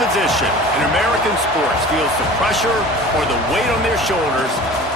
position in American sports feels the pressure or the weight on their shoulders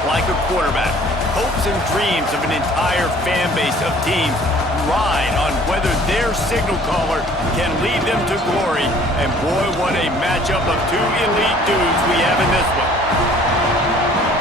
like a quarterback. Hopes and dreams of an entire fan base of teams ride on whether their signal caller can lead them to glory. And boy, what a matchup of two elite dudes we have in this one.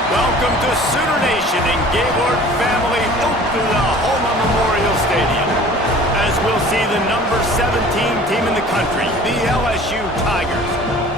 Welcome to Sooner Nation and Gaylord family Oklahoma Memorial Stadium, as we'll see the number 17 team in the country, the LSU Tigers,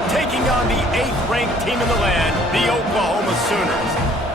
taking on the 8th-ranked team in the land, the Oklahoma Sooners.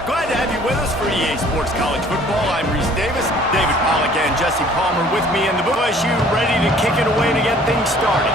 Glad to have you with us for EA Sports College Football. I'm Reese Davis, David Pollack and Jesse Palmer with me in the booth. LSU ready to kick it away to get things started.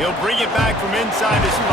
He'll bring it back from inside his 5.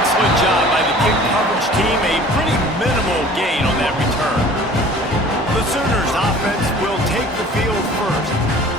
Excellent job by the kick coverage team. A pretty minimal gain on that return. The Sooners offense will take the field first,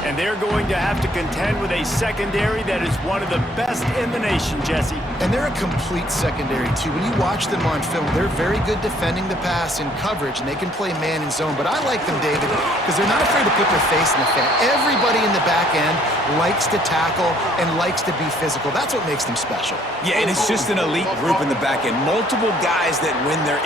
and they're going to have to contend with a secondary that is one of the best in the nation, Jesse. And they're a complete secondary, too. When you watch them on film, they're very good defending the pass in coverage, and they can play man and zone. But I like them, David, because they're not afraid to put their face in the fan. Everybody in the back end likes to tackle and likes to be physical. That's what makes them special. Yeah, and it's just an elite group in the back end. Multiple guys that win their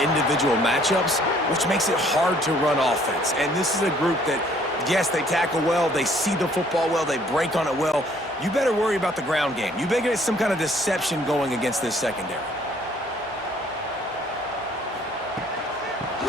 individual matchups, which makes it hard to run offense. And this is a group that, yes, they tackle well, they see the football well, they break on it well. You better worry about the ground game. You better get some kind of deception going against this secondary.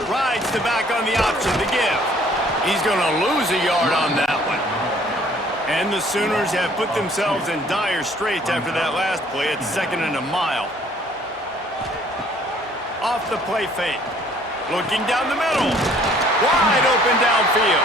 Rides the back on the option to give. He's going to lose a yard on that one. And the Sooners have put themselves in dire straits after that last play. It's 2nd and a mile. Off the play fake. Looking down the middle. Wide open downfield.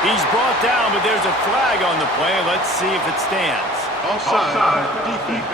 He's brought down, but there's a flag on the play. Let's see if it stands. Offside. Defense.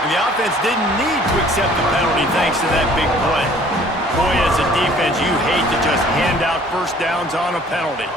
And the offense didn't need to accept the penalty thanks to that big play. Boy, as a defense, you hate to just hand out first downs on a penalty.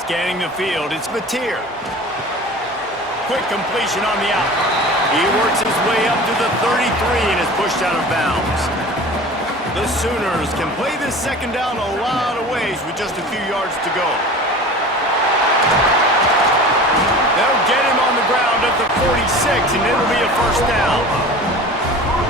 Scanning the field, it's Mateer. Quick completion on the out. He works his way up to the 33 and is pushed out of bounds. The Sooners can play this second down a lot of ways with just a few yards to go. They'll get him on the ground at the 46, and it'll be a first down.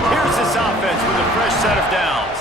Here's this offense with a fresh set of downs.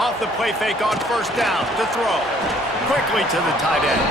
Off the play fake on first down to throw. Quickly to the tight end.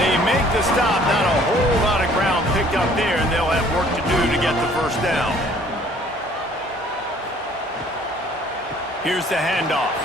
They make the stop, not a whole lot of ground picked up there, and they'll have work to do to get the first down. Here's the handoff.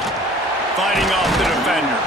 Fighting off the defender.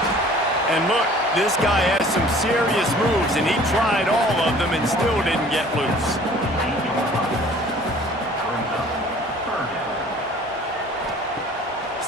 And look, this guy has some serious moves, and he tried all of them and still didn't get loose.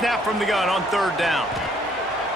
Snap from the gun on 3rd down.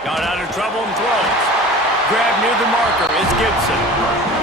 Got out of trouble and throws. Grab near the marker is Gibson.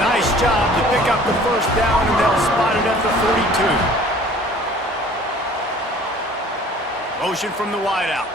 Nice job to pick up the first down, and they'll spot it at the 42. Motion from the wideout.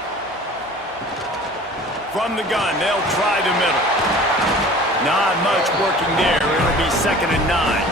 From the gun, they'll try the middle. Not much working there. It'll be 2nd and 9.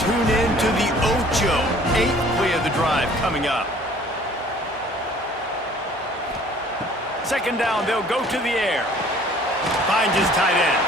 Tune in to the Ocho. 8th play of the drive coming up. 2nd down, they'll go to the air. Finds his tight end.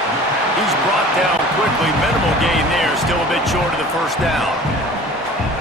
He's brought down quickly. Minimal gain there. Still a bit short of the first down.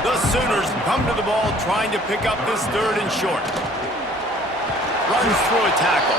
The Sooners come to the ball trying to pick up this 3rd and short. Runs through a tackle.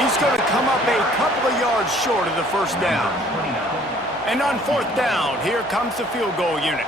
He's going to come up a couple of yards short of the first down. And on 4th down, here comes the field goal unit.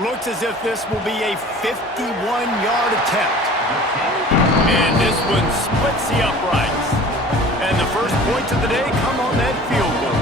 Looks as if this will be a 51-yard attempt. And this one splits the uprights. And the first points of the day come on that field goal.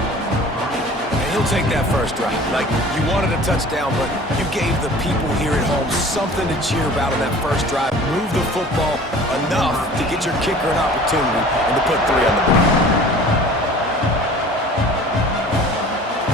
He'll take that first drive. Like, you wanted a touchdown, but you gave the people here at home something to cheer about on that first drive. Move the football enough to get your kicker an opportunity and to put 3 on the board.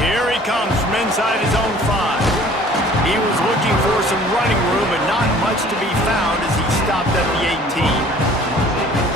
Here he comes from inside his own 5. He was looking for some running room, but not much to be found as he stopped at the 18.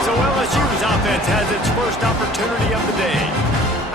So LSU's offense has its first opportunity of the day.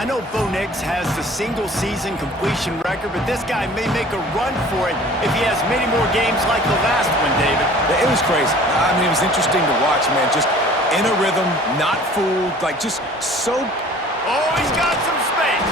I know Bo Nix has the single-season completion record, but this guy may make a run for it if he has many more games like the last one, David. It was crazy. I mean, it was interesting to watch, man. Just in a rhythm, not fooled, like just so... Oh, he's got some space.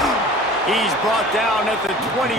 He's brought down at the 29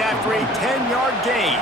after a 10-yard gain.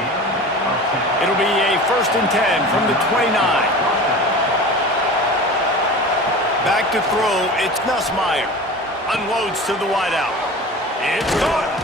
It'll be a 1st and 10 from the 29. Back to throw, it's Nussmeier. Unloads to the wideout. It's caught.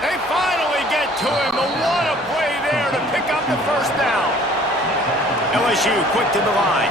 They finally get to him. What a play there to pick up the 1st down. LSU quick to the line.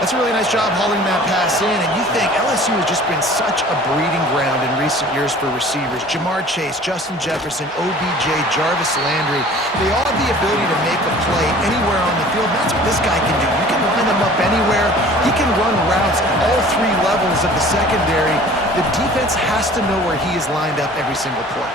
That's a really nice job hauling that pass in, and you think LSU has just been such a breeding ground in recent years for receivers. Jamar Chase, Justin Jefferson, OBJ, Jarvis Landry, they all have the ability to make a play anywhere on the field. That's what this guy can do. You can line him up anywhere. He can run routes at all 3 levels of the secondary. The defense has to know where he is lined up every single play.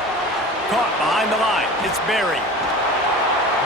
Caught behind the line. It's Berry.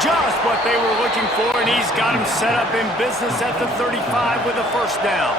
Just what they were looking for, and he's got him set up in business at the 35 with a 1st down.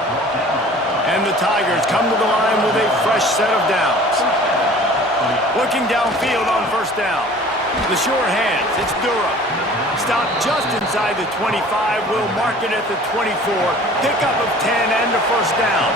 And the Tigers come to the line with a fresh set of downs. Looking downfield on 1st down. The short hands, it's Durham. Stopped just inside the 25, will mark it at the 24. Pickup of 10 and a 1st down.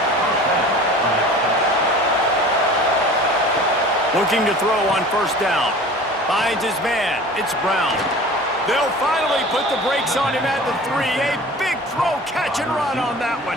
Looking to throw on 1st down. Finds his man, it's Brown. They'll finally put the brakes on him at the 3. A big throw, catch and run on that one.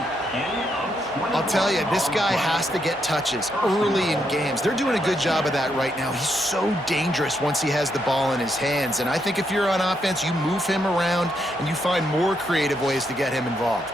I'll tell you, this guy has to get touches early in games. They're doing a good job of that right now. He's so dangerous once he has the ball in his hands. And I think if you're on offense, you move him around and you find more creative ways to get him involved.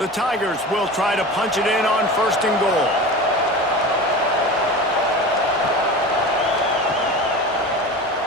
The Tigers will try to punch it in on 1st and goal.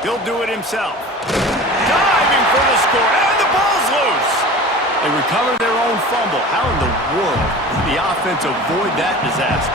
He'll do it himself. Diving for the score, and the ball's loose. They recover their own fumble. How in the world did the offense avoid that disaster?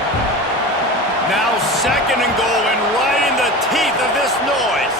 Now 2nd and goal, and right in the teeth of this noise.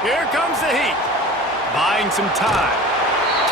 Here comes the heat. Buying some time.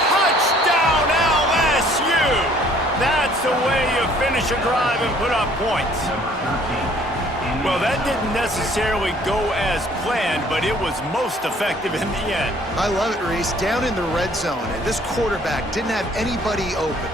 Touchdown, LSU! That's the way you finish a drive and put up points. Well, that didn't necessarily go as planned, but it was most effective in the end. I love it, Reese. Down in the red zone, and this quarterback didn't have anybody open.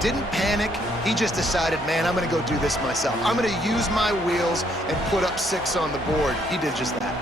Didn't panic. He just decided, man, I'm going to go do this myself. I'm going to use my wheels and put up 6 on the board. He did just that.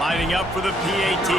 Lining up for the PAT.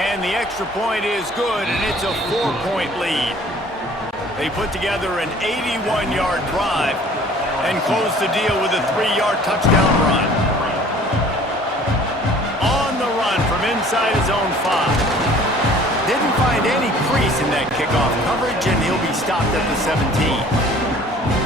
And the extra point is good, and it's a 4-point lead. They put together an 81-yard drive and close the deal with a 3-yard touchdown run. On the run from inside his own 5. Didn't find any crease in that kickoff coverage, and he'll be stopped at the 17.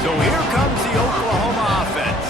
So here comes the Oklahoma offense.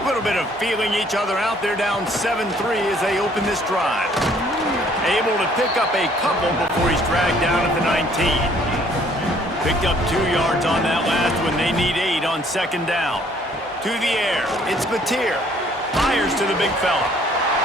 A little bit of feeling each other out. They're down 7-3 as they open this drive. Able to pick up a couple before he's dragged down at the 19. Picked up 2 yards on that last one. They need 8 on 2nd down. To the air, it's Batir. Fires to the big fella.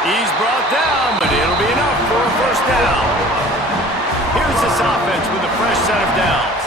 He's brought down, but it'll be enough for a 1st down. Here's this offense with a fresh set of downs.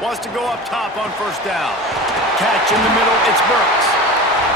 Wants to go up top on 1st down. Catch in the middle, it's Burks.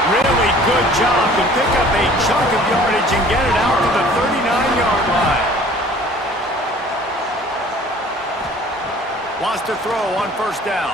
Really good job to pick up a chunk of yardage and get it out to the 39-yard line. Wants to throw on 1st down.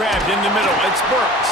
Grabbed in the middle, it's Burks.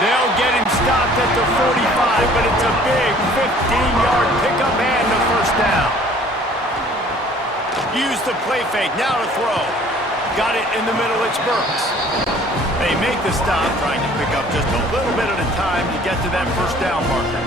They'll get him stopped at the 45, but it's a big 15-yard pickup and a 1st down. Use the play fake, now to throw. Got it in the middle, it's Burks. They make the stop, trying to pick up just a little bit at a time to get to that 1st down marker.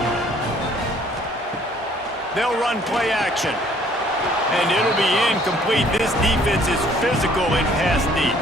They'll run play action. And it'll be incomplete. This defense is physical in pass deep.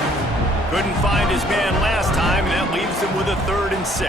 Couldn't find his man last time, and that leaves him with a 3rd and 6.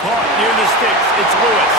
Caught near the sticks. It's Lewis.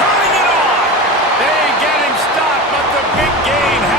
Turning it on. They get him stopped, but the big gain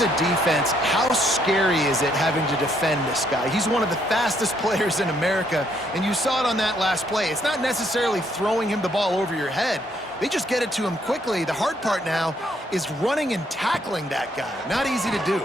as a defense, how scary is it having to defend this guy? He's one of the fastest players in America, and you saw it on that last play. It's not necessarily throwing him the ball over your head. They just get it to him quickly. The hard part now is running and tackling that guy. Not easy to do.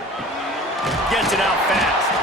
Gets it out fast.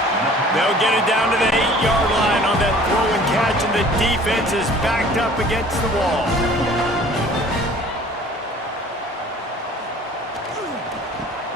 They'll get it down to the 8-yard line on that throw and catch, and the defense is backed up against the wall.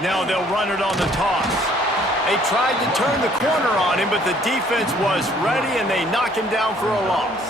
Now they'll run it on the toss. They tried to turn the corner on him, but the defense was ready, and they knock him down for a loss.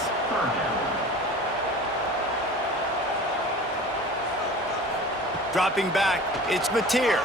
Dropping back, it's Mateer.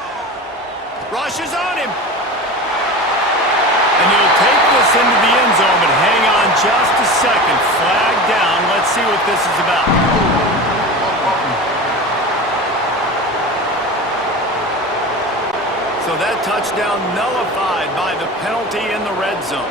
Rushes on him. And he'll take this into the end zone, but hang on just a second. Flag down. Let's see what this is about. So that touchdown nullified by the penalty in the red zone.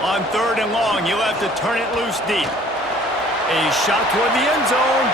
On 3rd and long, you'll have to turn it loose deep. A shot toward the end zone.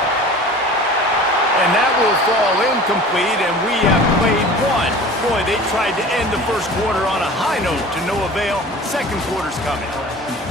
And that will fall incomplete, and we have played one. Boy, they tried to end the first quarter on a high note to no avail. Second quarter's coming.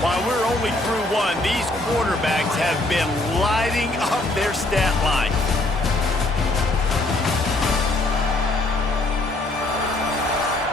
While we're only through one, these quarterbacks have been lighting up their stat line.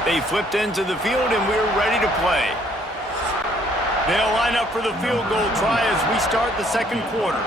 They flipped into the field, and we're ready to play. They'll line up for the field goal try as we start the second quarter.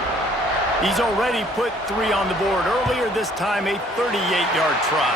He's already put 3 on the board earlier, this time a 38-yard try.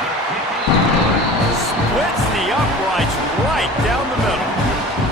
Splits the uprights right down the middle.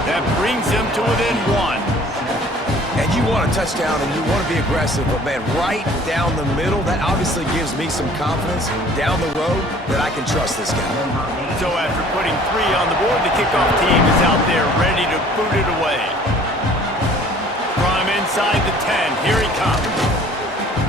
That brings him to within 1. And you want a touchdown and you want to be aggressive, but man, right down the middle, that obviously gives me some confidence down the road that I can trust this guy. So after putting 3 on the board, the kickoff team is out there ready to boot it away. From inside the 10, here he comes.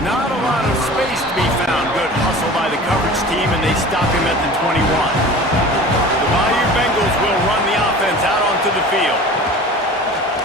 Not a lot of space to be found. Good hustle by the coverage team, and they stop him at the 21. The Bayou Bengals will run the offense out onto the field.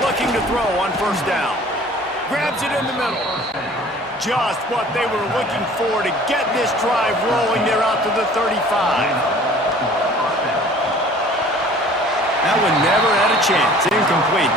Looking to throw on 1st down. Grabs it in the middle. Just what they were looking for to get this drive rolling. They're out to the 35. That one never had a chance. Incomplete.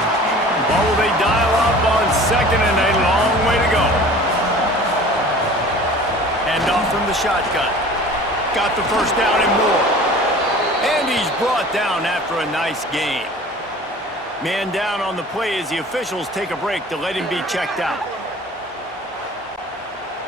What will they dial up on 2nd and a long way to go? Off from the shotgun. Got the 1st down and more. And he's brought down after a nice gain. Man down on the play as the officials take a break to let him be checked out.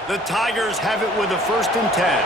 The Tigers have it with a 1st and 10.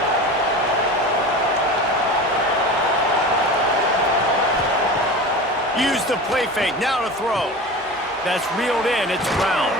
Use the play fake. Now to throw. That's reeled in. It's Brown.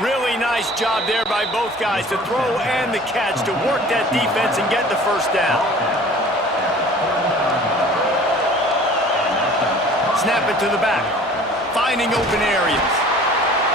Really nice job there by both guys to throw and the catch to work that defense and get the 1st down. Snap it to the back. Finding open areas.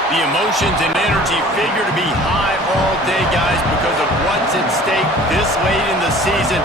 The emotions and energy figure to be high all day, guys, because of what's at stake this late in the season.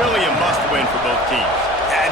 Really a must-win for both teams.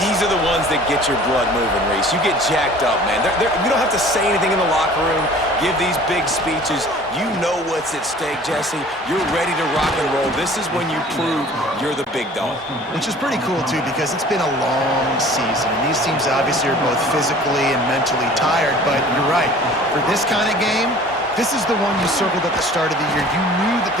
These are the ones that get your blood moving, Reese. You get jacked up, man. You don't have to say anything in the locker room, give these big speeches. You know what's at stake, Jesse. You're ready to rock and roll. This is when you prove you're the big dog. Which is pretty cool, too, because it's been a long season. And these teams obviously are both physically and mentally tired, but you're right. For this kind of game, this is the one you circled at the start of the year. You knew that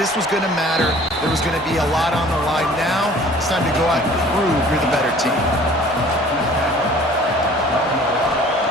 this was going to matter. There was going to be a lot on the line. Now, it's time to go out and prove you're the better team.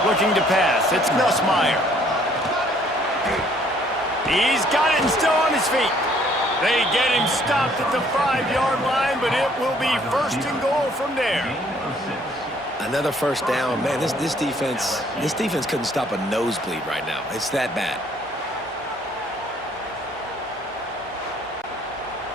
Looking to pass. It's Nussmeier. He's got it and still on his feet. They get him stopped at the 5-yard line, but it will be 1st and goal from there. Another 1st down. Man, this defense couldn't stop a nosebleed right now. It's that bad.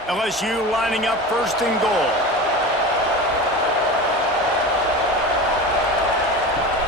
LSU lining up 1st and goal.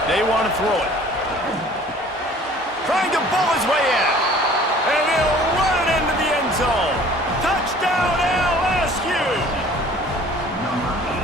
They want to throw it. Trying to bull his way in. And he'll run it into the end zone. Touchdown, LSU!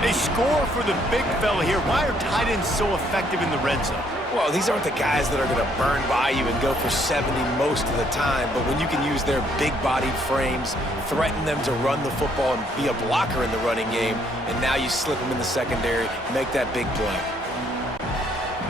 They score for the big fella here. Why are tight ends so effective in the red zone? Well, these aren't the guys that are going to burn by you and go for 70 most of the time, but when you can use their big-bodied frames, threaten them to run the football and be a blocker in the running game, and now you slip them in the secondary, make that big play.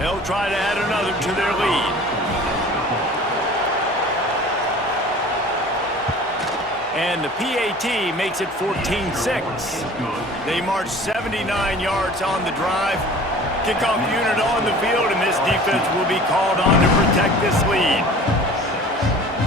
They'll try to add another to their lead. And the PAT makes it 14-6. They march 79 yards on the drive. Kickoff unit on the field, and this defense will be called on to protect this lead.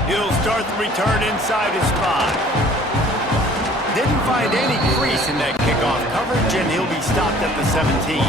He'll start the return inside his 5. Didn't find any crease in that kickoff coverage, and he'll be stopped at the 17.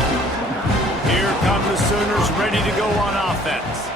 Here come the Sooners ready to go on offense.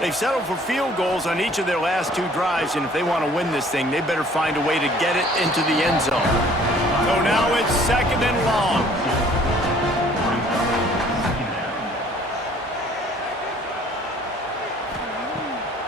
They've settled for field goals on each of their last 2 drives, and if they want to win this thing, they better find a way to get it into the end zone. So now it's 2nd and long.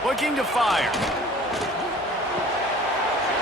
Looking to fire.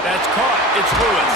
That's caught. It's Lewis.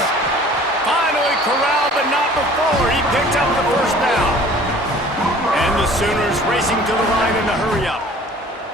Finally corralled, but not before. He picked up the first down. And the Sooners racing to the line in the hurry-up.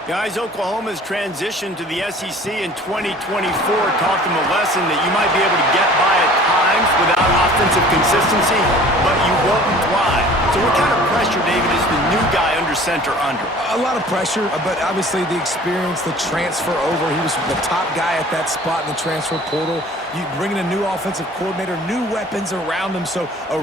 Guys, Oklahoma's transition to the SEC in 2024 taught them a lesson that you might be able to get by at times without offensive consistency, but you won't thrive. So what kind of pressure, David, is the new guy under center under? A lot of pressure, but obviously the experience, the transfer over. He was the top guy at that spot in the transfer portal. You bring in a new offensive coordinator, new weapons around him, so a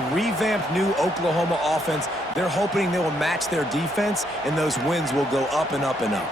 revamped new Oklahoma offense. They're hoping they will match their defense, and those wins will go up and up and up.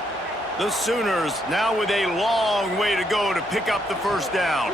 The Sooners now with a long way to go to pick up the first down.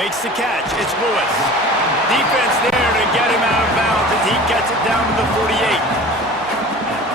Makes the catch. It's Lewis. Defense there to get him out of bounds as he gets it down to the 48.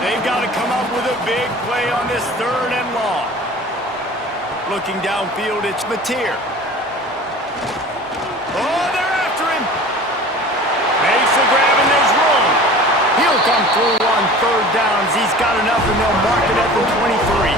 They've got to come up with a big play on this 3rd and long. Looking downfield, it's Mateer. Oh, they're after him. Makes the grab, and there's room. He'll come through on 3rd downs. He's got enough, and they'll mark it at the 23.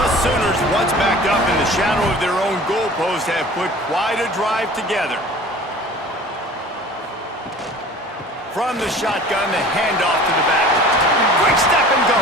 The Sooners, once backed up in the shadow of their own goalpost, have put quite a drive together. From the shotgun, the handoff to the back. Quick step and go.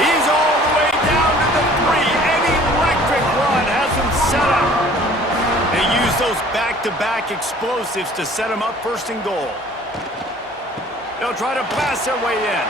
He's all the way down to the 3. An electric run has him set up. They use those back-to-back explosives to set him up 1st and goal. They'll try to blast their way in.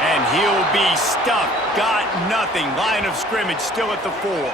And he'll be stuck. Got nothing. Line of scrimmage still at the 4.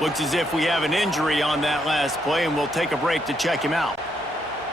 Looks as if we have an injury on that last play, and we'll take a break to check him out.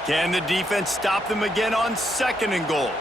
Can the defense stop them again on 2nd and goal?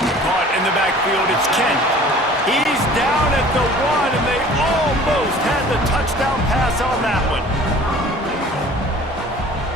Caught in the backfield, it's Kent. He's down at the 1, and they almost had the touchdown pass on that one.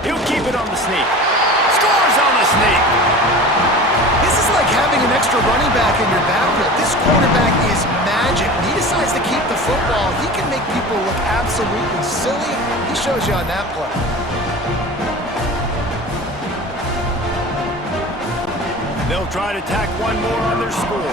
He'll keep it on the sneak. Scores on the sneak. This is like having an extra running back in your backfield. This quarterback is magic. When he decides to keep the football, he can make people look absolutely silly. He shows you on that play. They'll try to tack one more on their score.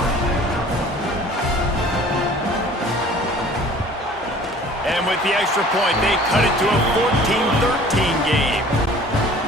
And with the extra point, they cut it to a 14-13 game.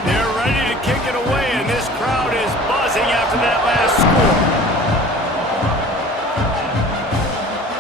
They're ready to kick it away, and this crowd is buzzing after that last score.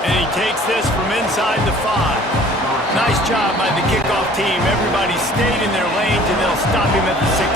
And he takes this from inside the 5. Nice job by the kickoff team. Everybody stayed in their lanes, and they'll stop him at the 16.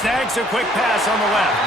Snags a quick pass on the left.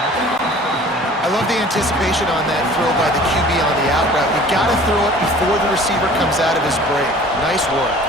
I love the anticipation on that throw by the QB on the out route. You got to throw it before the receiver comes out of his break. Nice work.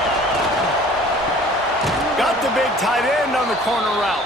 Got the big tight end on the corner route.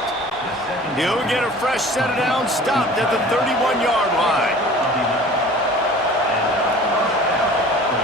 He'll get a fresh set of down, stopped at the 31-yard line.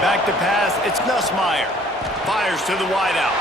Back to pass, it's Nussmeier. Fires to the wideout.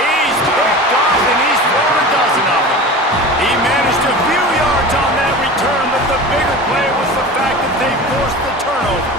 He's picked off, and he's thrown a dozen of them. He managed a few yards on that return, but the bigger play was the fact that they forced the turnover.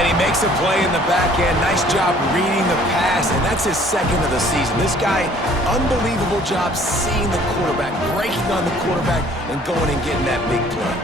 And he makes a play in the back end. Nice job reading the pass, and that's his 2nd of the season. This guy, unbelievable job seeing the quarterback, breaking on the quarterback, and going and getting that big play.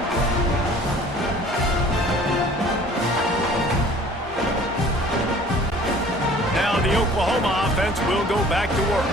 the Oklahoma offense will go back to work.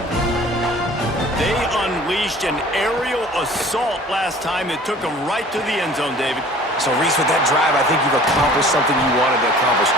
They unleashed an aerial assault last time that took them right to the end zone, David. So, Reese, with that drive, I think you've accomplished something you wanted to accomplish.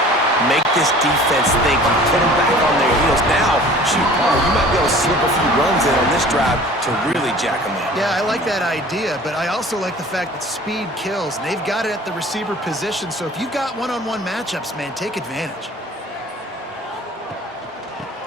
Make this defense think. You put them back on their heels. Now, shoot, Paul, you might be able to slip a few runs in on this drive to really jack them up. Yeah, I like that idea, but I also like the fact that speed kills, and they've got it at the receiver position. So if you've got one-on-one matchups, man, take advantage.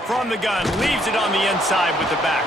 From the gun, leaves it on the inside with the back.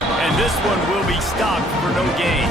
And this one will be stopped for no gain.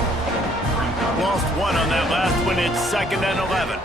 Lost one on that last one. It's 2nd and 11.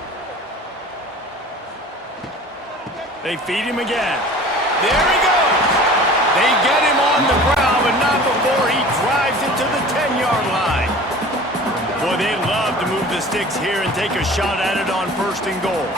They feed him again. There he goes. They get him on the ground, but not before he drives it to the 10-yard line. Boy, they love to move the sticks here and take a shot at it on 1st and goal.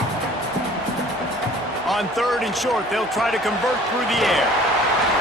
On 3rd and short, they'll try to convert through the air.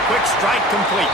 Quick strike complete.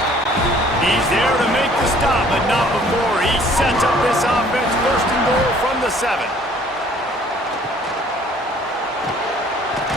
He's there to make the stop, but not before he sets up this offense. 1st and goal from the 7.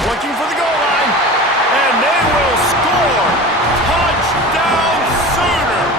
Looking for the goal line, and they will score. Touchdown Sooners!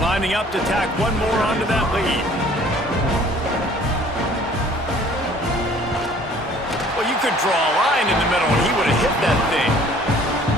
Lining up to tack one more onto that lead. Well, you could draw a line in the middle and he would have hit that thing.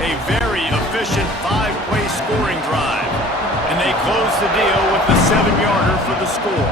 A very efficient 5-play scoring drive. And they close the deal with the 7-yarder for the score.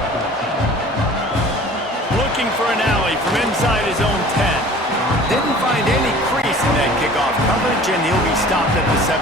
Looking for an alley from inside his own 10. Didn't find any crease in that kickoff coverage, and he'll be stopped at the 17.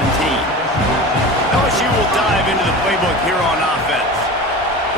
LSU will dive into the playbook here on offense.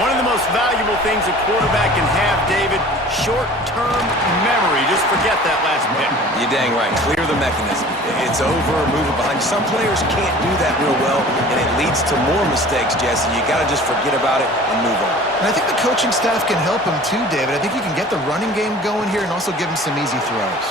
One of the most valuable things a quarterback can have, David, short-term memory. Just forget that last pick. You're dang right. Clear the mechanism. It's over, move it behind you. Some players can't do that real well, and it leads to more mistakes, Jesse. You got to just forget about it and move on. And I think the coaching staff can help him too, David. I think you can get the running game going here and also give him some easy throws.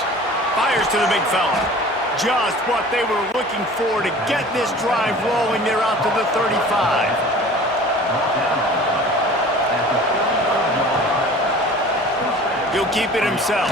Fires to the big fella. Just what they were looking for to get this drive rolling. They're out to the 35. He'll keep it himself.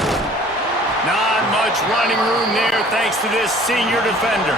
Not much running room there thanks to this senior defender.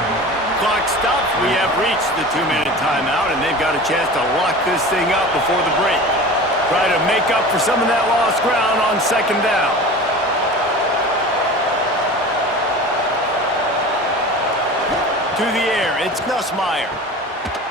Clock stops. We have reached the 2-minute timeout, and they've got a chance to lock this thing up before the break. Try to make up for some of that lost ground on 2nd down. To the air, it's Nussmeier.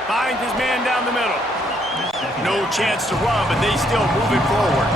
Finds his man down the middle. No chance to run, but they still move it forward.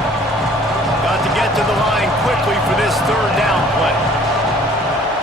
Got to get to the line quickly for this 3rd down play.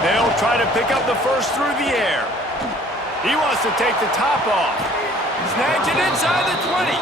They'll try to pick up the first through the air. He wants to take the top off. Snags it inside the 20.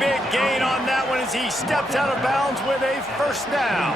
Big gain on that one as he steps out of bounds with a 1st down.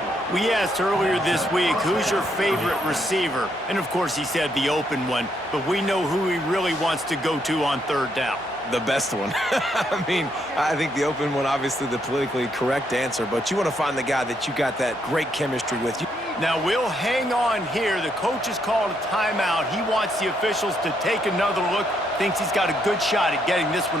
We asked earlier this week, who's your favorite receiver? And of course he said the open one, but we know who he really wants to go to on 3rd down. The best one. I mean, I think the open one, obviously the politically correct answer, but you want to find the guy that you got that great chemistry with. Now we'll hang on here. The coach has called a timeout. He wants the officials to take another look. Thinks he's got a good shot at getting this one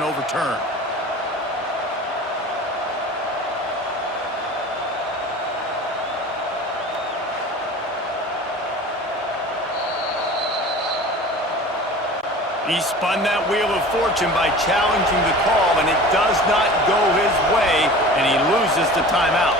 overturned. He spun that wheel of fortune by challenging the call, and it does not go his way, and he loses the timeout.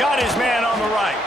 Got his man on the right.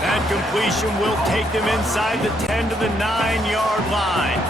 That completion will take them inside the 10 to the 9-yard line.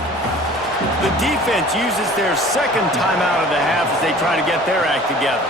The defense uses their 2nd timeout of the half as they try to get their act together.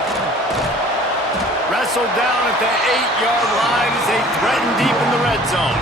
Wrestled down at the 8-yard line as they threaten deep in the red zone.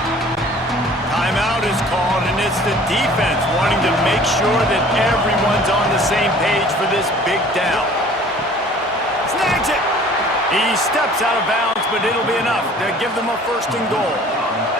Timeout is called, and it's the defense wanting to make sure that everyone's on the same page for this big down. Snags it! He steps out of bounds, but it'll be enough to give them a 1st and goal.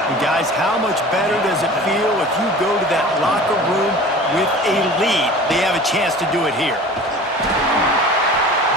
And guys, how much better does it feel if you go to that locker room with a lead? They have a chance to do it here.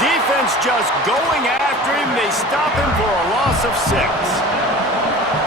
defense just going after him. They stop him for a loss of 6.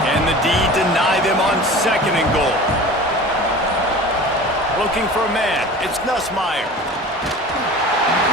Can the D deny them on 2nd and goal? Looking for a man. It's Nussmeier.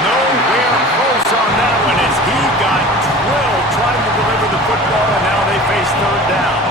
Nowhere close on that one as he got drilled trying to deliver the football, and now they face 3rd down.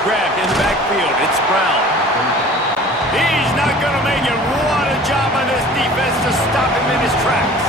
Grabbed in the backfield. It's Brown. He's not going to make it. What a job by this defense to stop him in his tracks.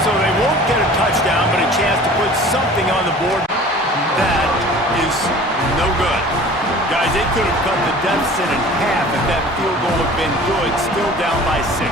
So they won't get a touchdown, but a chance to put something on the board. That is no good. Guys, they could have cut the deficit in half if that field goal had been good, still down by 6.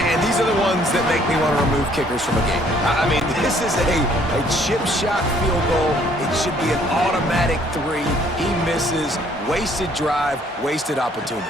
And these are the ones that make me want to remove kickers from a game. I mean, this is a chip shot field goal. It should be an automatic 3. He misses. Wasted drive, wasted opportunity.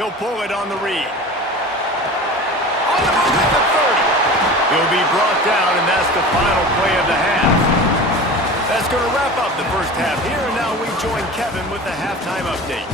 He'll pull it on the read. On the move at the 30. He'll be brought down, and that's the final play of the half. That's going to wrap up the first half here, and now we join Kevin with the halftime update.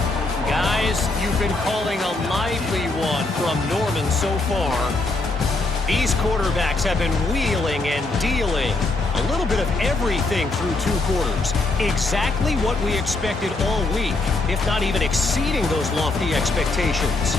Guys, you've been calling a lively one from Norman so far. These quarterbacks have been wheeling and dealing. A little bit of everything through 2 quarters. Exactly what we expected all week, if not even exceeding those lofty expectations.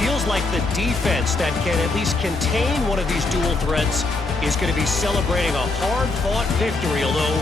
Feels like the defense that can at least contain one of these dual threats is going to be celebrating a hard-fought victory, although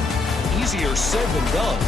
easier said than done.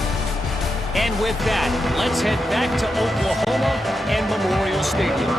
And with that, let's head back to Oklahoma and Memorial Stadium.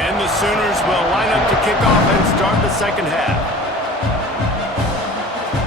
And the Sooners will line up to kick off and start the second half.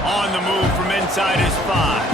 On the move from inside his 5.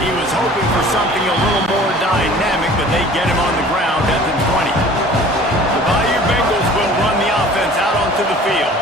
He was hoping for something a little more dynamic, but they get him on the ground at the 20. The Bayou Bengals will run the offense out onto the field.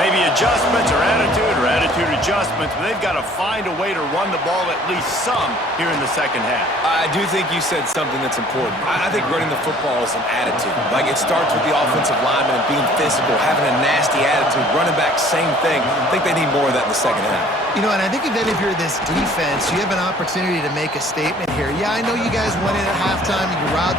Maybe adjustments or attitude adjustments, but they've got to find a way to run the ball at least some here in the second half. I do think you said something that's important. I think running the football is an attitude. Like, it starts with the offensive lineman and being physical, having a nasty attitude. Running back, same thing. I think they need more of that in the second half. You know, and I think then if you're this defense, you have an opportunity to make a statement here. Yeah, I know you guys went in at halftime and you riled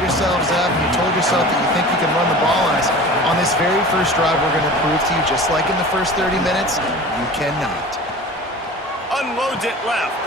yourselves up and you told yourself that you think you can run the ball on us. On this very first drive, we're going to prove to you, just like in the first 30 minutes, you cannot. Unloads it left.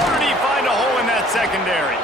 Or did he find a hole in that secondary?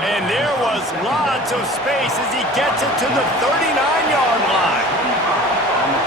And there was lots of space as he gets it to the 39-yard line.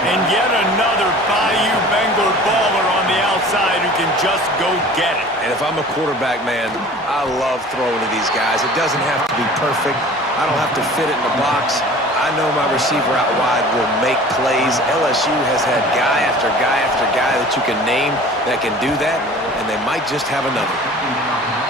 And yet another Bayou Bengal baller on the outside who can just go get it. And if I'm a quarterback, man, I love throwing to these guys. It doesn't have to be perfect. I don't have to fit it in the box. I know my receiver out wide will make plays. LSU has had guy after guy after guy that you can name that can do that, and they might just have another.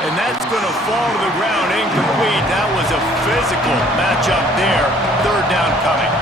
And that's going to fall to the ground incomplete. That was a physical matchup there. 3rd down coming.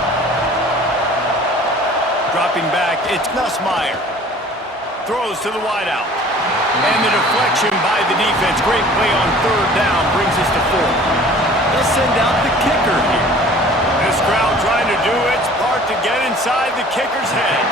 Dropping back, it's Nussmeier. Throws to the wideout. And the deflection by the defense. Great play on 3rd down brings us to 4th. They'll send out the kicker here. This crowd trying to do its part to get inside the kicker's head.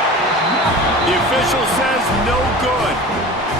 The official says no good.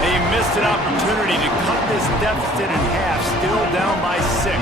They missed an opportunity to cut this deficit in half, still down by 6.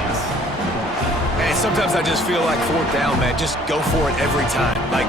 And sometimes I just feel like 4th down, man. Just go for it every time. Like,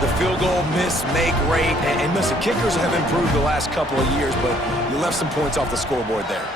the field goal miss, make rate. And listen, kickers have improved the last couple of years, but you left some points off the scoreboard there.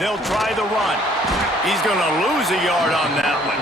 They'll try the run. He's going to lose a yard on that one.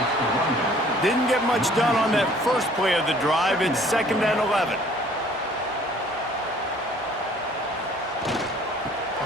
Didn't get much done on that first play of the drive. It's 2nd and 11.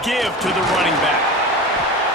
Give to the running back.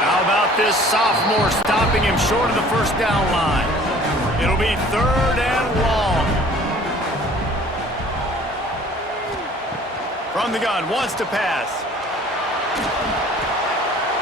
How about this sophomore stopping him short of the 1st down line? It'll be 3rd and long. From the gun, wants to pass.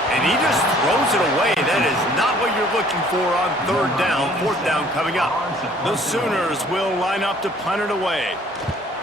And he just throws it away. That is not what you're looking for on 3rd down. 4th down coming up. The Sooners will line up to punt it away.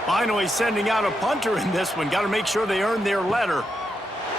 Finally sending out a punter in this one. Got to make sure they earn their letter.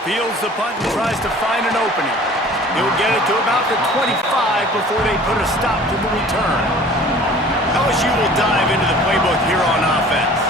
Fields the punt and tries to find an opening. He'll get it to about the 25 before they put a stop to the return. LSU will dive into the playbook here on offense.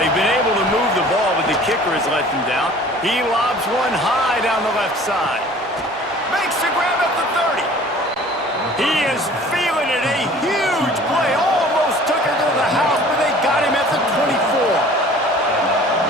They've been able to move the ball, but the kicker has let them down. He lobs one high down the left side. Makes the grab at the 30. He is feeling it. A huge play. Almost took her to the house, but they got him at the 24.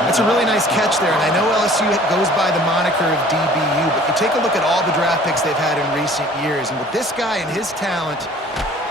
That's a really nice catch there, and I know LSU goes by the moniker of DBU, but you take a look at all the draft picks they've had in recent years, and with this guy and his talent,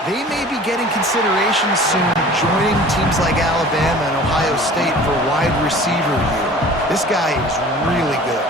they may be getting consideration soon joining teams like Alabama and Ohio State for wide receiver year. This guy is really good.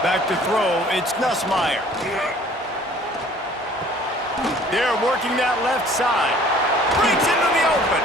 Back to throw, it's Nussmeier. They're working that left side. Breaks into the open.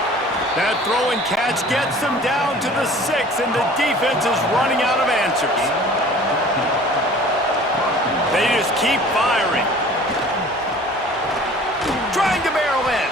That throw and catch gets them down to the 6, and the defense is running out of answers. They just keep firing. Trying to barrel in.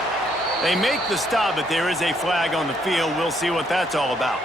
They make the stop, but there is a flag on the field. We'll see what that's all about.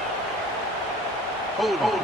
Hold on.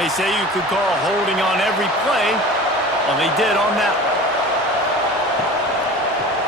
They say you could call holding on every play. Well, they did on that one.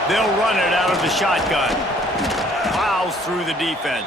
They'll run it out of the shotgun. Plows through the defense.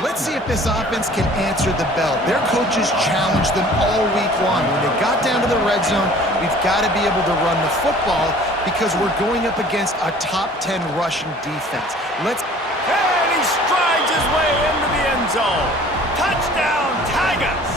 Let's see if this offense can answer the bell. Their coaches challenged them all week long. When they got down to the red zone, we've got to be able to run the football because we're going up against a top 10 rushing defense. And he strides his way into the end zone. Touchdown, Tigers!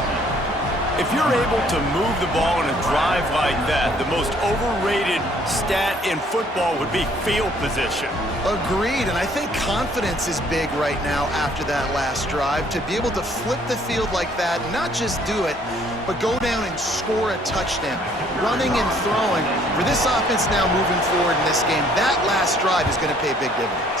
If you're able to move the ball in a drive like that, the most overrated stat in football would be field position. Agreed, and I think confidence is big right now after that last drive. To be able to flip the field like that, not just do it, but go down and score a touchdown. Running and throwing. For this offense now moving forward in this game, that last drive is going to pay big dividends.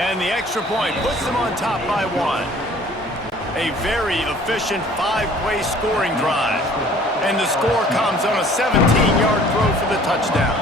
And the extra point puts them on top by 1. A very efficient 5-play scoring drive. And the score comes on a 17-yard throw for the touchdown.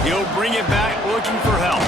He'll bring it back looking for help.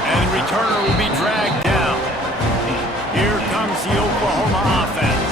And the returner will be dragged down. Here comes the Oklahoma offense.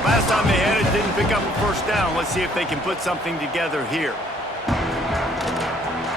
Last time they had it, didn't pick up a first down. Let's see if they can put something together here.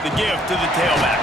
The give to the tailback.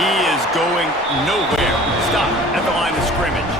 He is going nowhere. Stop at the line of scrimmage.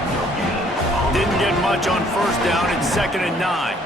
Didn't get much on first down. It's 2nd and 9.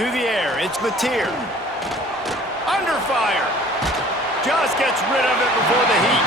To the air. It's Mateer. Under fire. Just gets rid of it before the heat.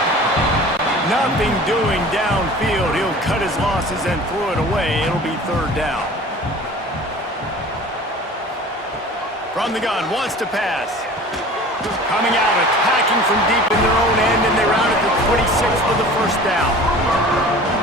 Nothing doing downfield. He'll cut his losses and throw it away. It'll be 3rd down. From the gun. Wants to pass. Coming out, attacking from deep in their own end, and they're out at the 26 for the first down.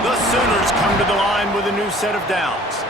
The Sooners come to the line with a new set of downs.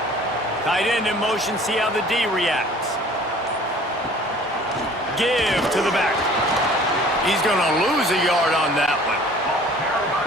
Tight end in motion, see how the D reacts. Give to the back. He's going to lose a yard on that one.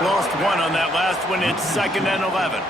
Lost 1 on that last one. It's 2nd and 11.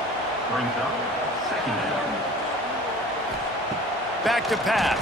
Back to pass.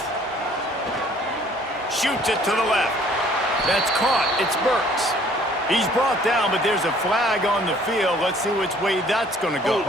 Shoots it to the left. That's caught. It's Burks. He's brought down, but there's a flag on the field. Let's see which way that's going to go.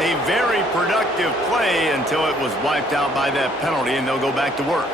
A very productive play until it was wiped out by that penalty, and they'll go back to work.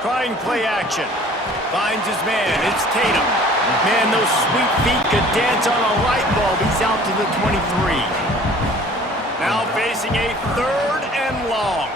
Trying play action. Finds his man. It's Tatum. Man, those sweet feet could dance on a light bulb. He's out to the 23. Now facing a 3rd and long.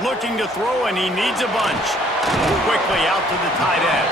Looking to throw, and he needs a bunch. Quickly out to the tight end.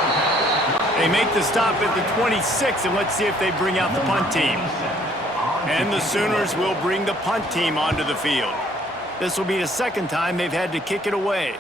They make the stop at the 26, and let's see if they bring out the punt team. And the Sooners will bring the punt team onto the field. This will be the 2nd time they've had to kick it away.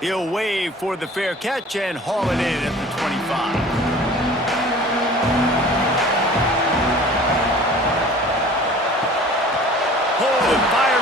He'll wave for the fair catch and haul it in at the 25.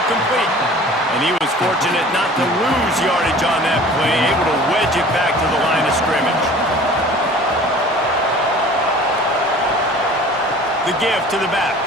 Complete. And he was fortunate not to lose yardage on that play, able to wedge it back to the line of scrimmage. The give to the back.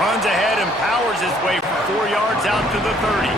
Runs ahead and powers his way for 4 yards out to the 30.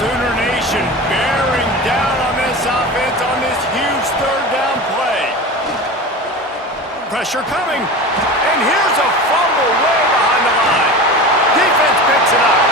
Sooner Nation bearing down on this offense on this huge 3rd down play. Pressure coming. And here's a fumble way behind the line. Defense picks it up.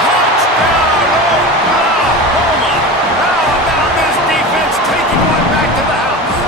Touchdown, Oklahoma. How about this defense taking one back to the house?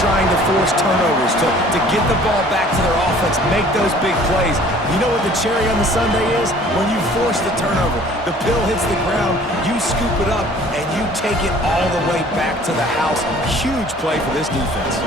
trying to force turnovers, to get the ball back to their offense, make those big plays. You know what the cherry on the sundae is? When you force the turnover, the pill hits the ground, you scoop it up, and you take it all the way back to the house. Huge play for this defense.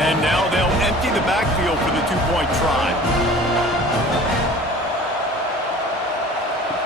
And now they'll empty the backfield for the two-point try.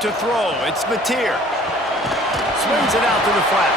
To throw, it's Mateer. Swings it out to the flat.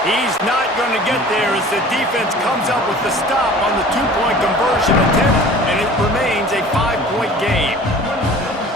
He's not going to get there as the defense comes up with the stop on the two-point conversion attempt, and it remains a 5-point game.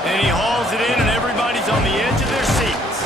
And he hauls it in, and everybody's on the edge of their seats.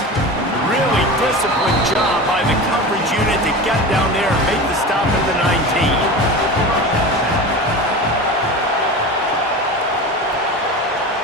Really disciplined job by the coverage unit to get down there and make the stop at the 19.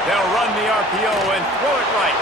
They'll run the RPO and throw it right.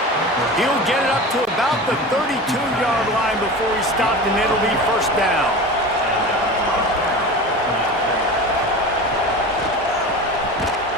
He'll get it up to about the 32-yard line before he's stopped, and it'll be first down.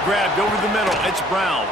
Grabbed over the middle. It's Brown.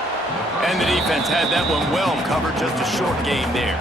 And the defense had that one well covered. Just a short game there.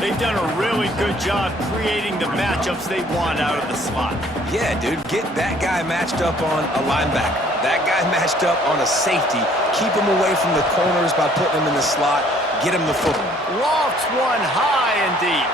They've done a really good job creating the matchups they want out of the slot. Yeah, dude, get that guy matched up on a linebacker. That guy matched up on a safety. Keep him away from the corners by putting him in the slot. Get him the football. Lofts one high and deep.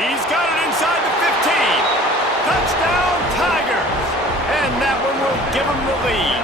He's got it inside the 15. Touchdown, Tigers. And that one will give him the lead.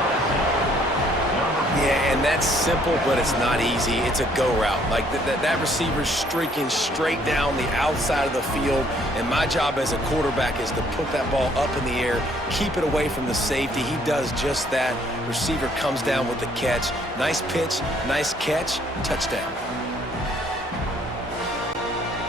Yeah, and that's simple, but it's not easy. It's a go route. Like that receiver's streaking straight down the outside of the field, and my job as a quarterback is to put that ball up in the air, keep it away from the safety. He does just that. Receiver comes down with the catch. Nice pitch, nice catch, touchdown.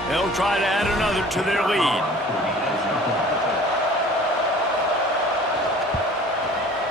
They'll try to add another to their lead.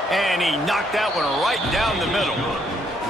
And he knocked that one right down the middle.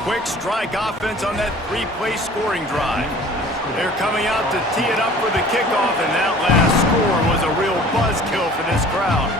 Quick strike offense on that three-play scoring drive. They're coming out to tee it up for the kickoff, and that last score was a real buzzkill for this crowd.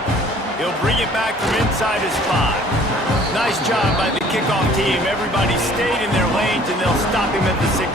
He'll bring it back from inside his 5. Nice job by the kickoff team. Everybody stayed in their lanes, and they'll stop him at the 16.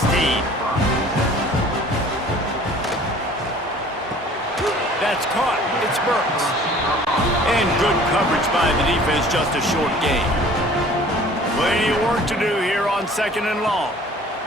That's caught. It's Burks. And good coverage by the defense, just a short game. Plenty of work to do here on 2nd and long.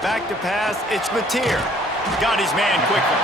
Back to pass, it's Mateer. Got his man quickly.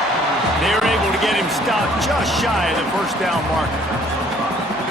They were able to get him stopped just shy of the first down marker.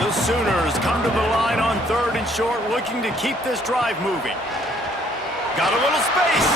The Sooners come to the line on 3rd and short, looking to keep this drive moving. Got a little space.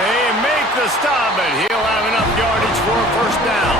They make the stop, but he'll have enough yardage for a first down.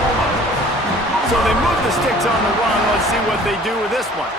So they move the sticks on the run. Let's see what they do with this one.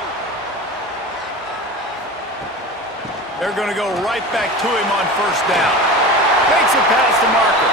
They're going to go right back to him on first down. Makes it past the marker.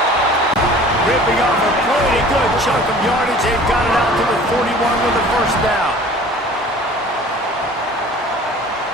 Ripping off a pretty good chunk of yardage. They've got it out to the 41 with a first down.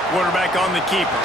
Quarterback on the keeper.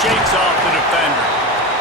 Shakes off the defender.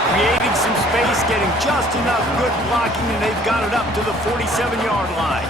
Creating some space, getting just enough good blocking, and they've got it up to the 47-yard line.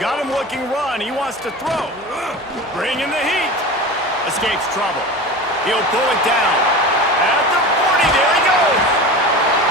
Got him looking run. He wants to throw. Bringing the heat. Escapes trouble. He'll pull it down. At the 40, there he goes.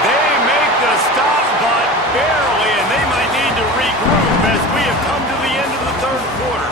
They make the stop, but barely, and they might need to regroup as we have come to the end of the 3rd quarter.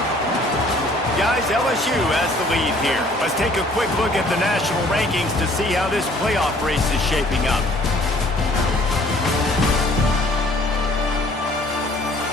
Guys, LSU has the lead here. Let's take a quick look at the national rankings to see how this playoff race is shaping up.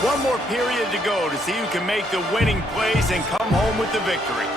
One more period to go to see who can make the winning plays and come home with the victory.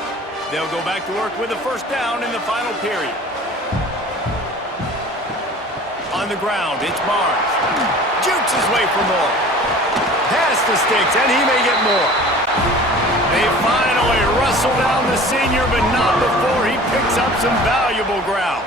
They'll go back to work with a first down in the final period. On the ground, it's Barnes. Jukes his way for more. Past the sticks, and he may get more. They finally wrestle down the senior, but not before he picks up some valuable ground.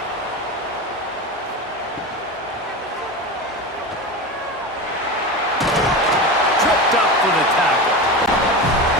Tripped up for the tackle.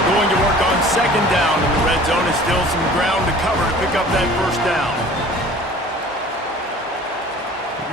Going to work on 2nd down in the red zone. Is still some ground to cover to pick up that first down.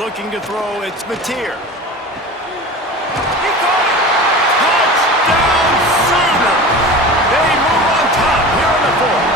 Looking to throw, it's Mateer. He caught it! Touchdown, Sooners! They move on top here on the 4th.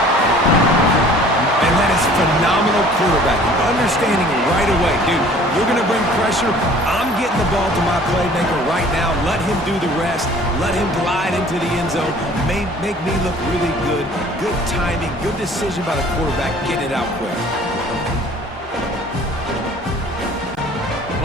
And that is phenomenal quarterbacking. Understanding right away, dude, you're going to bring pressure. I'm getting the ball to my playmaker right now. Let him do the rest. Let him glide into the end zone. Make me look really good. Good timing, good decision by the quarterback, getting it out quick.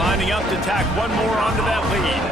Lining up to tack one more onto that lead.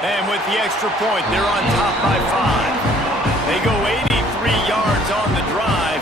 And with the extra point, they're on top by 5. They go 83 yards on the drive.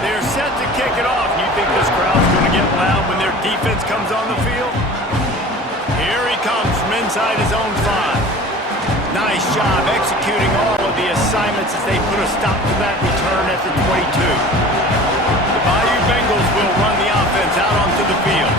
They're set to kick it off. You think this crowd's going to get loud when their defense comes on the field? Here he comes from inside his own 5. Nice job executing all of the assignments as they put a stop to that return at the 22. The Bayou Bengals will run the offense out onto the field.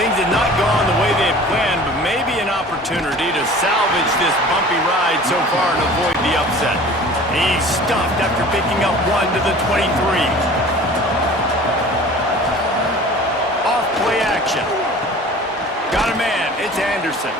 Things had not gone the way they had planned, but maybe an opportunity to salvage this bumpy ride so far and avoid the upset. He's stuffed after picking up 1 to the 23. Off play action. Got a man. It's Anderson.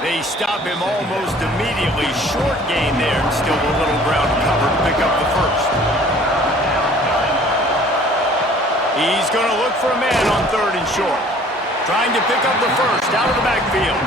They stop him almost immediately. Short gain there and still a little ground cover to pick up the first. He's going to look for a man on 3rd and short. Trying to pick up the first out of the backfield.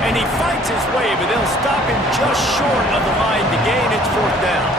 And he fights his way, but they'll stop him just short of the line to gain. It's 4th down.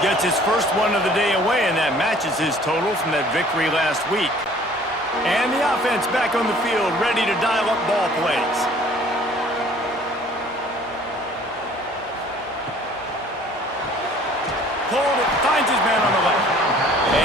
Gets his first one of the day away, and that matches his total from that victory last week. And the offense back on the field, ready to dial up ball plays. Hold it, finds his man on the left.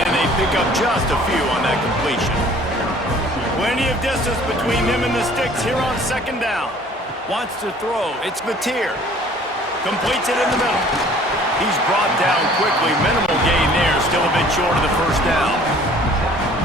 And they pick up just a few on that completion. Plenty of distance between them and the sticks here on 2nd down. Wants to throw. It's Mateer. Completes it in the middle. He's brought down quickly. Minimal gain there. Still a bit short of the 1st down.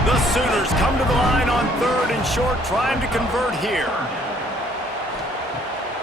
The Sooners come to the line on 3rd and short, trying to convert here.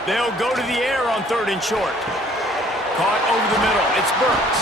They'll go to the air on 3rd and short. Caught over the middle. It's Burks.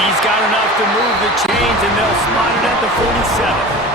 He's got enough to move the chains, and they'll spot it at the 47.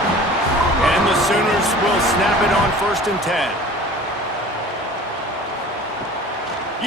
And the Sooners will snap it on 1st and 10.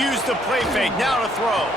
Use the play fake, now to throw.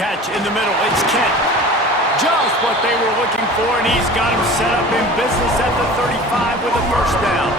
Catch in the middle, it's Kent. Just what they were looking for, and he's got him set up in business at the 35 with a 1st down.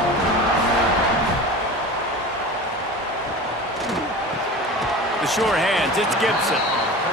The sure hands, it's Gibson.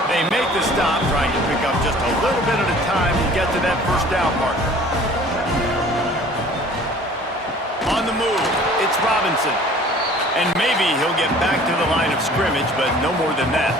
They make the stop, trying to pick up just a little bit at a time to get to that 1st down marker. On the move, it's Robinson. And maybe he'll get back to the line of scrimmage, but no more than that.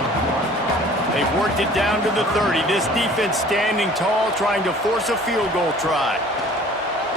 They've worked it down to the 30. This defense standing tall, trying to force a field goal try.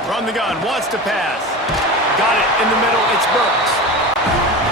From the gun, wants to pass. Got it in the middle, it's Burks.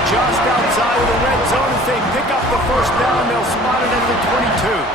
Just outside of the red zone as they pick up the 1st down. They'll spot it at the 22.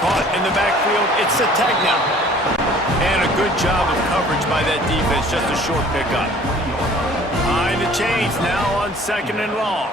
Caught in the backfield, it's Sategna. And a good job of coverage by that defense, just a short pickup. Behind the chains now on 2nd and long.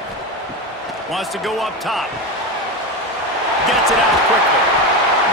Wants to go up top. Gets it out quickly.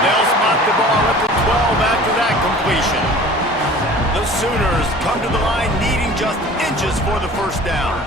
They'll spot the ball at the 12 after that completion. The Sooners come to the line needing just inches for the 1st down.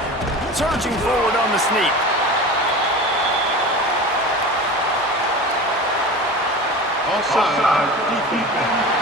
Surging forward on the sneak. Offside. Defense.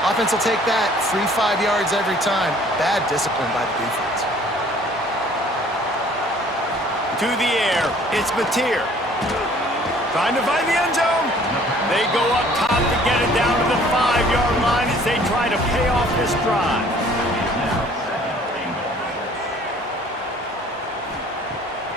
Offense will take that. Free 5 yards every time. Bad discipline by the defense. To the air, it's Mateer. Trying to find the end zone. They go up top to get it down to the 5-yard line as they try to pay off this drive.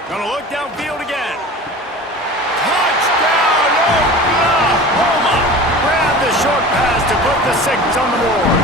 Gonna look downfield again. Touchdown, Oklahoma! Grab the short pass to put the 6 on the board.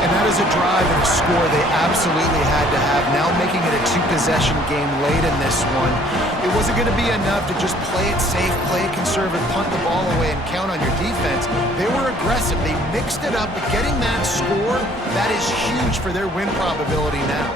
And that is a drive and a score they absolutely had to have. Now making it a 2-possession game late in this one. It wasn't going to be enough to just play it safe, play it conservative, punt the ball away, and count on your defense. They were aggressive. They mixed it up, but getting that score, that is huge for their win probability now.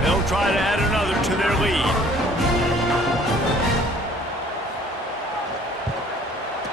They'll try to add another to their lead.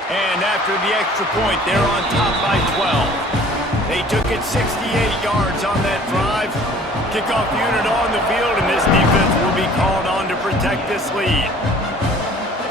And after the extra point, they're on top by 12. They took it 68 yards on that drive. Kickoff unit on the field, and this defense will be called on to protect this lead.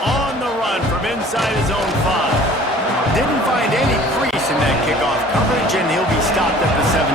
On the run from inside his own 5. Didn't find any crease in that kickoff coverage, and he'll be stopped at the 17.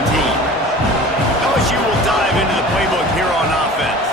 LSU will dive into the playbook here on offense.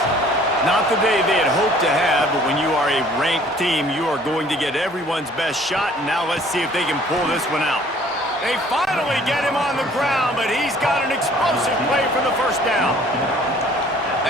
Not the day they had hoped to have, but when you are a ranked team, you are going to get everyone's best shot, and now let's see if they can pull this one out. They finally get him on the ground, but he's got an explosive play for the first down.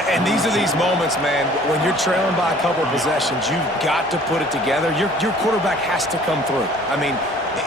And these are these moments, man, when you're trailing by a couple of possessions, you've got to put it together. Your quarterback has to come through. I mean,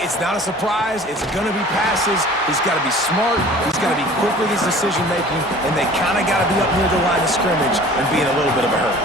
it's not a surprise. It's going to be passes. He's got to be smart. He's got to be quick with his decision-making, and they kind of got to be up near the line of scrimmage and be in a little bit of a hurry.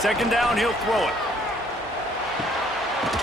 Second down, he'll throw it.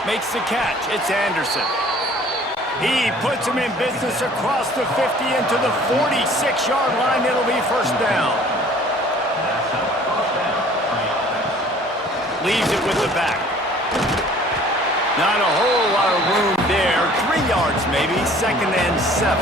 Makes the catch. It's Anderson. He puts him in business across the 50 into the 46-yard line. It'll be first down. Leaves it with the back. Not a whole lot of room there. 3 yards maybe. Second and 7.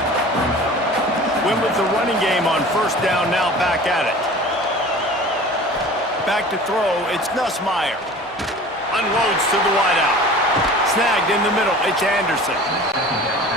Win with the running game on first down, now back at it. Back to throw. It's Nussmeier. Unloads to the wideout. Snagged in the middle. It's Anderson.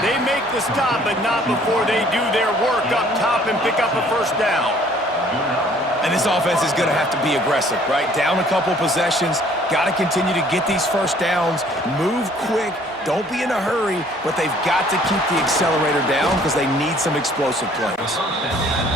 They make the stop, but not before they do their work up top and pick up a first down. And this offense is going to have to be aggressive, right? Down a couple possessions. Got to continue to get these first downs. Move quick. Don't be in a hurry, but they've got to keep the accelerator down because they need some explosive plays.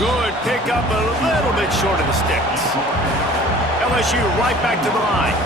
Good pick up, a little bit short of the sticks. LSU right back to the line.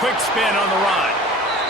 Quick spin on the run.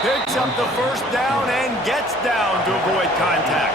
Picks up the first down and gets down to avoid contact.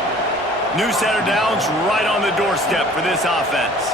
New set of downs right on the doorstep for this offense.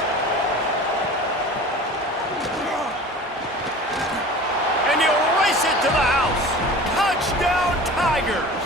And he'll race it to the house. Touchdown, Tigers.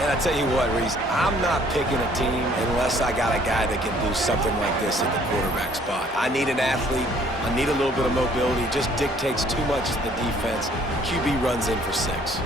And I tell you what, Reese, I'm not picking a team unless I got a guy that can do something like this at the quarterback spot. I need an athlete. I need a little bit of mobility. It just dictates too much to the defense. QB runs in for 6.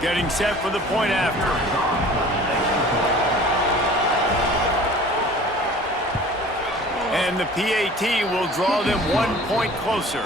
Getting set for the point after. And the PAT will draw them 1 point closer.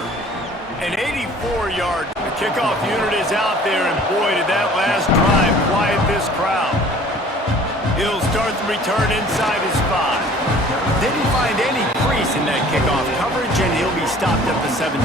An 84-yard kickoff unit is out there, and boy, did that last drive quiet this crowd. He'll start the return inside his 5. Didn't find any crease in that kickoff coverage, and he'll be stopped at the 17.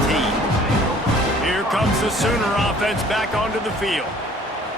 Here comes the Sooner offense back onto the field.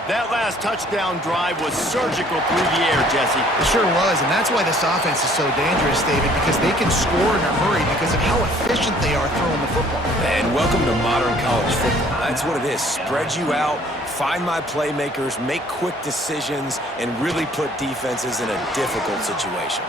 That last touchdown drive was surgical through the air, Jesse. It sure was, and that's why this offense is so dangerous, David, because they can score in a hurry because of how efficient they are throwing the football. And welcome to modern college football. That's what it is. Spread you out, find my playmakers, make quick decisions, and really put defenses in a difficult situation.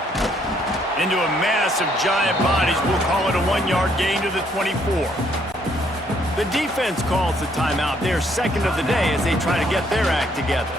Into a mass of giant bodies, we'll call it a 1-yard gain to the 24. The defense calls the timeout, their second of the day, as they try to get their act together.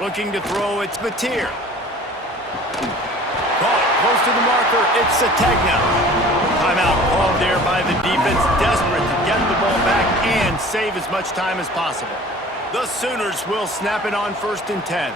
Looking to throw, it's Mateer. Caught close to the marker, it's Sategna. Timeout called there by the defense, desperate to get the ball back and save as much time as possible. The Sooners will snap it on 1st and 10.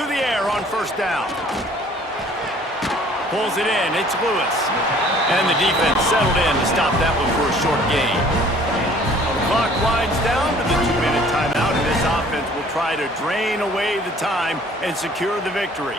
To the air on first down. Pulls it in, it's Lewis. And the defense settled in to stop that one for a short gain. The clock winds down to the 2-minute timeout, and this offense will try to drain away the time and secure the victory.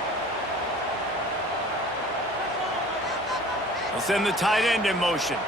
They'll send the tight end in motion.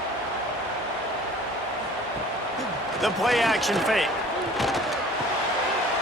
The play action fake.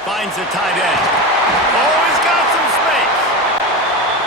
Finds the tight end. Oh, he's got some space.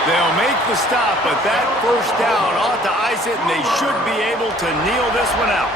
They'll make the stop, but that first down ought to ice it, and they should be able to kneel this one out.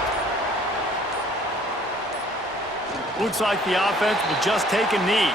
Looks like the offense will just take a knee.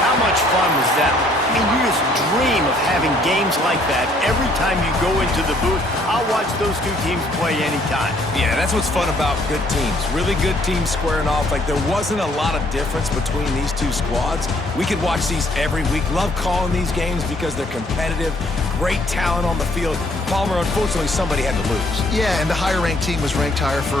How much fun was that? And you just dream of having games like that every time you go into the booth. I'll watch those two teams play anytime. Yeah, that's what's fun about good teams. Really good teams squaring off. Like, there wasn't a lot of difference between these two squads. We could watch these every week. Love calling these games because they're competitive. Great talent on the field. Palmer, unfortunately, somebody had to lose. Yeah, and the higher-ranked team was ranked higher for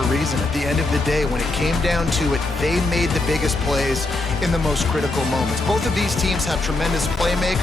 a reason. At the end of the day, when it came down to it, they made the biggest plays in the most critical moments. Both of these teams have tremendous playmakers.